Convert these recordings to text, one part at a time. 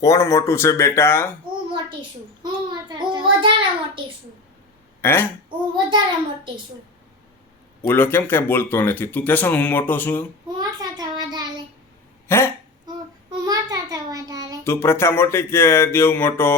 કોણ મોટું છે બેટા? હું મોટી છું. હું વધારે મોટી છું. હે? હું વધારે મોટી છું. ઓલો કેમ કઈ બોલતો નથી? તું કહેશો ને હું મોટો છું. હું મોટા તો વધારે. હે? હું મોટા તો વધારે. તું પ્રથા મોટી કે દેવ મોટો?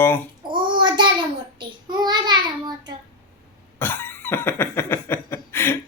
હું વધારે મોટી. હું વધારે મોટો.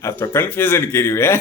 આ તો કન્ફ્યુઝન કર્યું હે.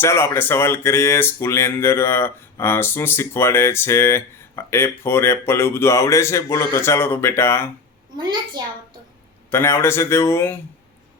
ચાલો આપણે સવાલ કરીએ. સ્કૂલની અંદર શું શીખવાડે છે? A ફોર એપલ એવું બધું આવડે છે? બોલો તો ચાલો તો બેટા. મને નથી આવડતું. તને આવડે છે દેવું?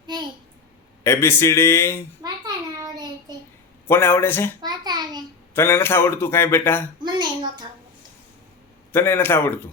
હે ABCD? બધાને આવડે છે. કોને આવડે છે? બધાને. તને નથી આવડતું કાંઈ બેટા? મને નથી આવડતું. તને નથી આવડતું?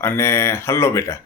અને હલ્લો બેટા,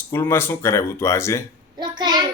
સ્કૂલમાં શું કરાવ્યું હતું આજે? લખાયું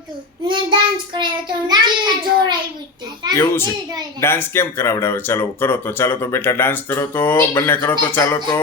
હતું ને ડાન્સ કરાયો તો ચીર જોડાવી હતી. એવું છે? ડાન્સ કેમ કરાવડાવે? ચાલો કરો તો. ચાલો તો બેટા ડાન્સ કરો તો. બંને કરો તો. ચાલો તો.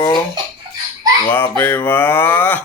વાહ ભાઈ વાહ,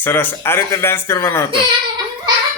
સરસ. આ રીતે ડાન્સ કરવાનો હતો.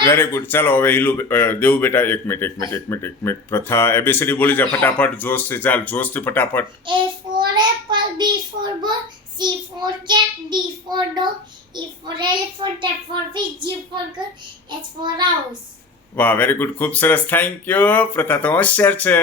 Very good. ચાલો હવે હિલું દેવું બેટા. એક મિનિટ. પ્રથા ABCD બોલી જા ફટાફટ. જોશથી ચાલ, જોશથી ફટાફટ. A for apple, B for ball, C for cat, D for dog, E for elephant, F for fish, G for girl, H for house. વાહ, વેરી ગુડ. ખૂબ સરસ. Thank you. પ્રથા તો હોશિયાર છે.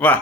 વાહ.